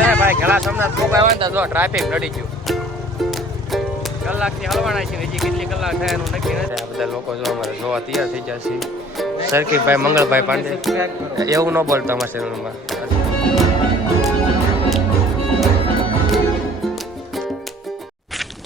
છે ભાઈ ઘણા સમના ખૂબ આવ્યા ને તો ટ્રાફિક નડી ગયું. કલાકથી હલવાના છે, હજી કેટલી કલાક થાય એનું નક્કી નથી. આ બધા લોકો જો અમારે જોવા તૈયાર થઈ ગયા છે. સરકીભાઈ મંગળભાઈ પાંડે એવું ન બોલતો અમારા ચેનલમાં.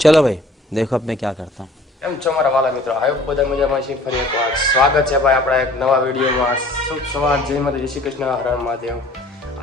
चलो भाई देखो अब मैं क्या करता हूँ. એમ છો મારા વાલા મિત્રો, આયો બધા મજામાં છે. ફરી એકવાર સ્વાગત છે ભાઈ આપણા એક નવા વિડીયોમાં. શુભ સવાર, જય માતા, જય શ્રી કૃષ્ણ, હર હર મહાદેવ.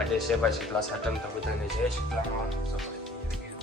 આજે છે ભાઈ શીતલા સાતમ, તો બધાને જય શીતલામાં.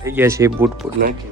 થઈ ગયા છે બૂટ નાખી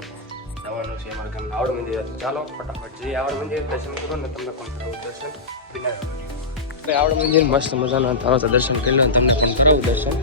જવાનું છે અમારા ગામના આવડ મંદિર. ચાલો ફટાફટ જઈએ આવડ મંદિર, દર્શન કરો ને તમને પણ કરાવું દર્શન. બિના આવડ મંદિર મસ્ત મજાના થાવ તો દર્શન કરી લો, તમને પણ કરાવું દર્શન.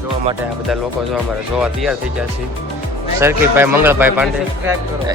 જોવા માટે આ બધા લોકો જો અમારે જોવા તૈયાર થઈ ગયા છે. સરકીભાઈ મંગળભાઈ પાંડે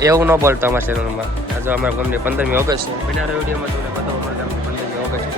એવું ન બોલતો અમારા ચેનલમાં. જો અમારા ગામની 15મી ઓગસ્ટ છે. બિના વિડીયોમાં તમને બતાવો અમારા ગામની 15મી ઓગસ્ટ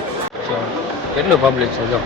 જો કેટલું પબ્લિક છે. જો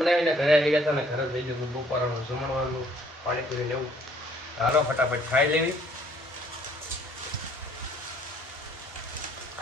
બનાવીને ઘરે આવી ગયા હતા ને ઘરે થઈ ગયું બપોરનું જમણવાનું પાણીપુરી લેવું. હાલો ફટાફટ ખાઈ લેવી.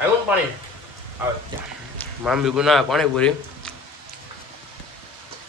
આવ્યું ને પાણી આવે મામી બનાવે પાણીપુરી.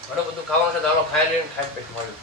ઘણું બધું ખાવાનું છે તો હાલો ખાઈ લઈને ખાઈ પેટ મળ્યું.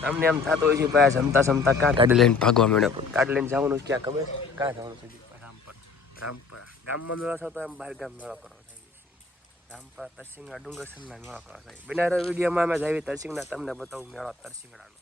તમને એમ થતું હોય છે ભાઈ જમતા જમતા ક્યાં ગાડી લઈને ભાગવા માંડે, પણ ગાડી લઈને જવાનું ક્યાં ખબર ક્યાં જવાનું છે? રામપરા ગામમાં મેળો છો તો એમ બહાર ગામ મેળો કરો થાય. રામપરા તરસિંગડા ડુંગર સરના મેળો કરો થાય. બિના વિડીયોમાં અમે જાવી તરસિંગડા તમને બતાવું મેળો તરસિંગડાનો.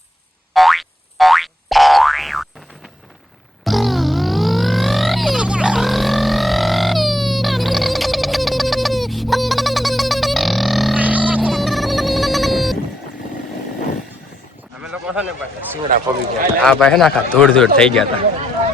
અમે લોકો છે ને ભાઈ તરસિંગડા પગી ગયા. આ ભાઈ નાખા ધોડ થઈ ગયા હતા.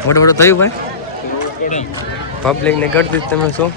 મોટું થયું ભાઈ પબ્લિક ને કરતી તમે શું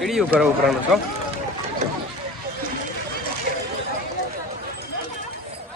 કીડીયું કરો ઉપરાનું છો?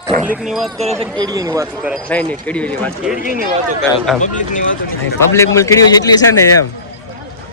પબ્લિકની વાત કરે છે, કેડીઓની વાત કરે. નહીં કીડીઓની વાત કરે. કેડીઓની વાતો કરે, પબ્લિકની વાતો નહીં. પબ્લિક માં કીડીઓ જેટલી છે ને એમ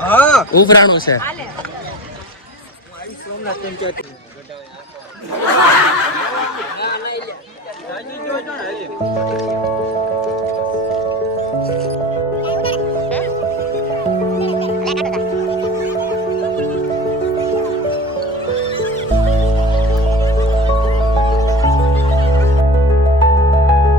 હા ઉપરાનું છે.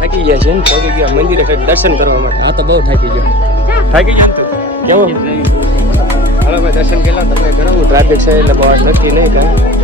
થાકી ગયા છે ને પગી ગયા મંદિરે દર્શન કરવા માટે. હા તો બહુ થાકી ગયા. થાકી ગયા કેવો? હાલો ભાઈ દર્શન કેલા તમને કરાવું. ટ્રાફિક છે એટલે બહુ નક્કી નહીં કાંઈ.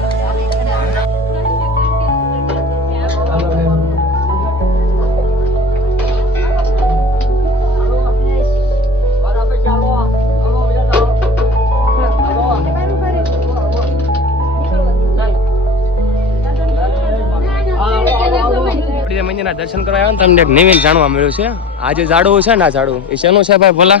મંદિરના દર્શન કરવા આવ્યા ને તમને એક નવીન જાણવા મળ્યું છે. આ જે ઝાડવું છે ને આ ઝાડવું એ શેનું છે ભાઈ ભોલા?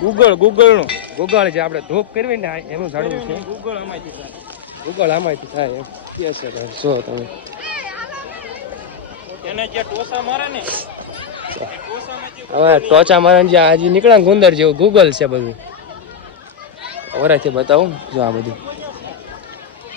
ગૂગળ નું ગુગળ જે આપણે ધૂપ કરવી ને એનું ઝાડવું છે. ગૂગળ આમાંથી થાય. ગુગળ આમાંથી થાય એમ કે છે ભાઈ. શું તમે એને જે ટોસા મારે ને હવે ટોચા મારન જે આજે નીકળે ગુંદર જેવું ગૂગલ છે બધું. વરાથી બતાવું જો આ બધું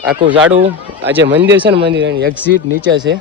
આખું ઝાડું આ જે મંદિર છે ને મંદિર એની એક્ઝિટ નીચે છે.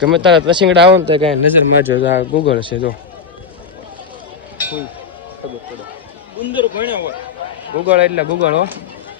ગમે તારા તસિંગડા આવો ને તો કઈ નજર મારજો આ ગૂગળ છે જો. ગુંદર ભણ્યો હોય. ગૂગળ એટલે ગૂગળ હો.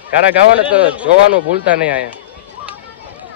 ક્યારેક આવો ને તો જોવાનું ભૂલતા નહીં અહીંયા.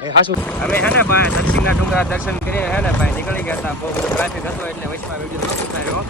એ હાસુ અમે હે ને ભાઈ દક્ષિણના ડુંગરા દર્શન કરીને હે ને ભાઈ નીકળી ગયા હતા. બહુ બધો ટ્રાફિક હતો એટલે વચમાં વિડીયો નહોતો કર્યો.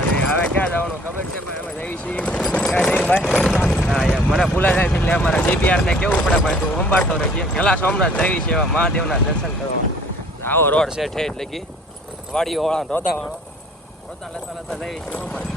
અને હવે ક્યાં જવાનું ખબર છે ભાઈ? અમે જઈએ છીએ ક્યાં જઈએ ભાઈ? હા યાર મને ભૂલા થાય છે એટલે અમારા જીપીઆર ને કેવું પડે ભાઈ તું સંભાળતો રહેજે. પેલા સોમનાથ જઈએ છીએ એવા મહાદેવના દર્શન કરવા. આવો રોડ છે ઠેઠ લગી વાડીઓ વાળા રોદાવાળો રોદા લેતા લેતા જઈએ છીએ ભાઈ.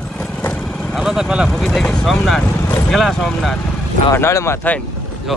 હાલો તો પેલા ભૂગી દઈ ગઈ સોમનાથ પેલા સોમનાથ આવા નળમાં થઈને જો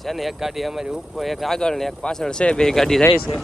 છે ને એક ગાડી અમારી ઉપર એક આગળ ને એક પાછળ છે. બે ગાડી જાય છે.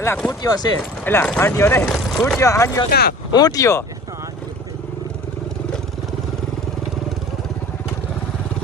એલા કૂટ્યો છે એલા હાંડિયો નહીં કૂટ્યો હાંડિયો કા ઊંટિયો.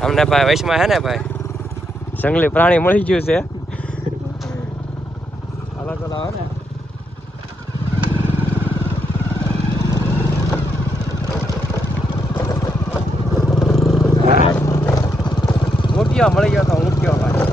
અમને ભાઈ વૈશમાં હે ને ભાઈ જંગલી પ્રાણી મળી ગયું છે. અલગ અલગ ને ઊંટિયો મળી ગયો તો ઊંટિયો ભાઈ.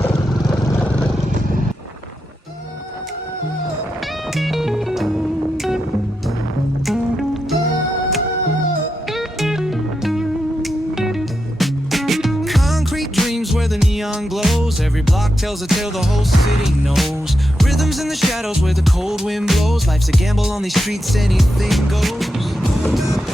Concrete dreams where the neon glows. Every block tells a tale the whole city knows. Rhythms in the shadows where the cold wind blows. Life's a gamble on these streets, anything goes.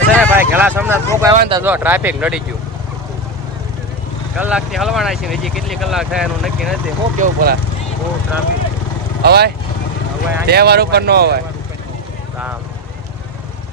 ભાઈ ગેલા સોમનાથ પોક આવ્યા ને તો જો traffic નડી ગયું. કલાકથી હલવાના છે હજી કેટલી કલાક થાય એનું નક્કી નથી. શું કેવું બોલા? બહુ ટ્રાફિક. હવાય તહેવાર ઉપર ન હવાય આમ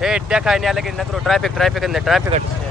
હેઠ દેખાય ત્યાં લગી નકરું ટ્રાફિક ટ્રાફિક જ ને ટ્રાફિક જ છે.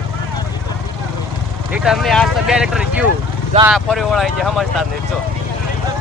લીટર ની આજ તો 2 લીટર ગયું જા ફરી વળાય છે સમજતા જ નહીં. જો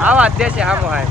આવા જ દેશે હામો હાય.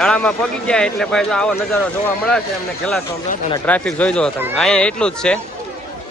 મેળામાં પગી ગયા એટલે ભાઈ જો આવો નજારો જોવા મળે છે અમને ગેલા સોમનાથ. અને ટ્રાફિક જોઈ દો તમે અહીંયા એટલું જ છે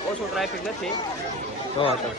ઓછું ટ્રાફિક નથી જોવા તમે.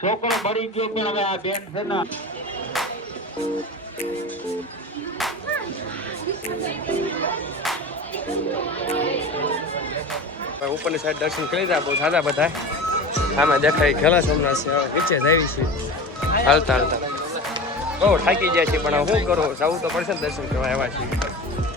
છોકરો મરી ગયો પણ હવે આ બેન છે ને ઉપરની સાઈડ દર્શન કરી દા બહુ સાદા બધા. આમાં દેખાય ગેલા સોમનાથ છે. હવે નીચે જઈએ છીએ હાલતા હાલતા બહુ થાકી જાય છે પણ શું કરો જવું તો પડશે ને દર્શન કરવા આવ્યા છીએ.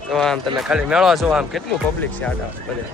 તો આમ તમે ખાલી મેળો છો આમ કેટલું પબ્લિક છે આડા બધે.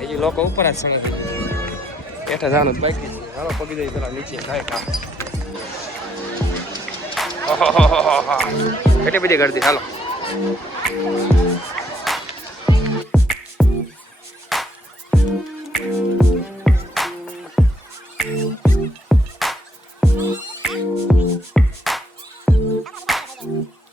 હજી લોકો ઉપર જ સણે બેઠા જવાનું બાકી હાલો પગી જઈ પેલા નીચે કાંઈ કામ. કેટલી બધી ગરદી હાલો.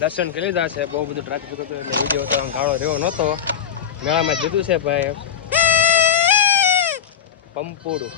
દર્શન કરી લીધા છે. બહુ બધું ટ્રાફિક હતું એટલે વિડીયો ઉતારવાનો ગાળો રહ્યો નહોતો. મેળામાં દીધું છે ભાઈ પંપુડું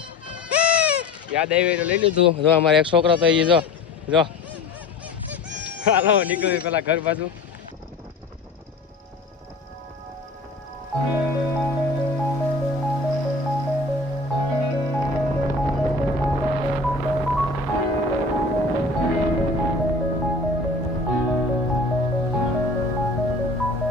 યાદ આવી તો લઈ લીધું. જો અમારે એક છોકરો તો એ જો જો હાલો નીકળ્યું પેલા ઘર બાજુ.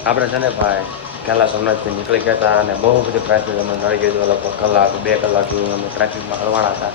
આપણે છે ને ભાઈ પહેલાં સોમનાથથી નીકળી ગયા હતા અને બહુ બધી ટ્રાફિક અમે નડી ગઈ હતું લગભગ કલાક 2 કલાક જેવું અમે ટ્રાફિકમાં હલવાના હતા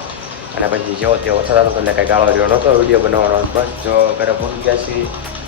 અને પછી જેવો તેવો વરસાદ હતો એટલે કંઈ ગાળો રહ્યો નહોતો વિડીયો બનાવવાનો બસ જો ઘરે પહોંચી ગયા છીએ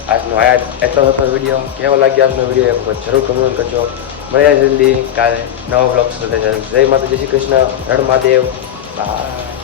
આજનો આયા એટલો હતો વિડીયો કેવો લાગ્યો આજનો વિડીયો એક વખત જરૂર કમેન્ટ કરજો મળ્યા જલ્દી કાલે નવા બ્લોગ સાથે જય માતા જય શ્રી કૃષ્ણ રણ મહાદેવ બાય